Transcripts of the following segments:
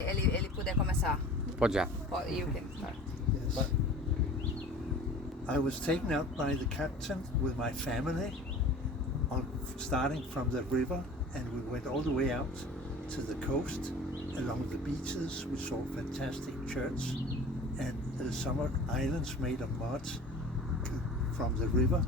Ele puder começar. Pode já. You can start. Yes. I was taken out by the captain with my family, starting from the river, and we went all the way out to the coast. Along the beaches, we saw fantastic churches and some islands made of mud from the river.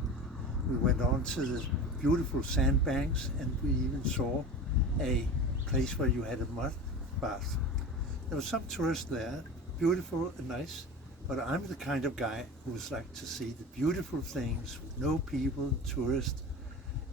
We went on to the beautiful sandbanks, and we even saw a place where you had a mud bath. There were some tourists there, beautiful and nice, but I'm the kind of guy who would like to see the beautiful things with no people, tourists,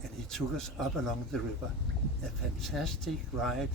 and he took us up along the river. A fantastic ride,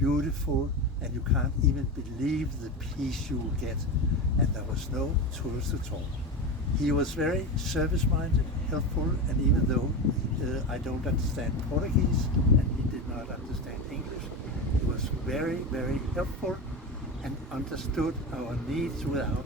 beautiful, and you can't even believe the peace you will get. And there was no tourist at all. He was very service-minded, helpful, and even though I don't understand Portuguese and he did not understand English, he was very, very helpful and understood our needs without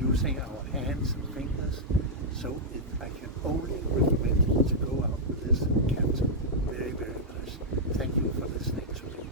using our hands and fingers. So I can only recommend to go out with this captain. Very, very nice. Thank you for listening to me.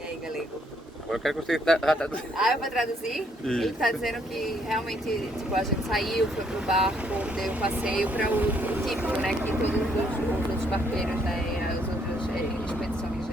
E aí, galego? Agora eu quero que você traduzir. Eu vou traduzir? Ele tá dizendo que realmente, tipo, a gente saiu, foi pro barco, deu um passeio para o típico, né, que todos os outros barqueiros, né, as outras expedições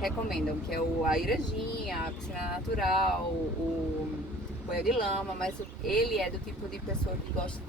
recomendam, que é a igrejinha, a piscina natural, o banho de lama, mas ele é do tipo de pessoa que gosta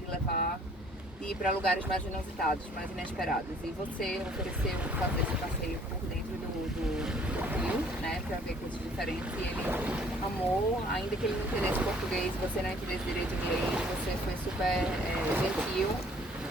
de ir para lugares mais inusitados, mais inesperados. E você ofereceu fazer esse passeio por dentro do rio, né, para ver coisas diferentes. E ele amou, ainda que ele não entendesse português, você não entendesse direito inglês, você foi super gentil,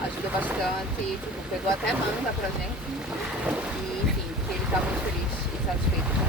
ajudou bastante, tipo, pegou até manga pra gente. E enfim, ele está muito feliz e satisfeito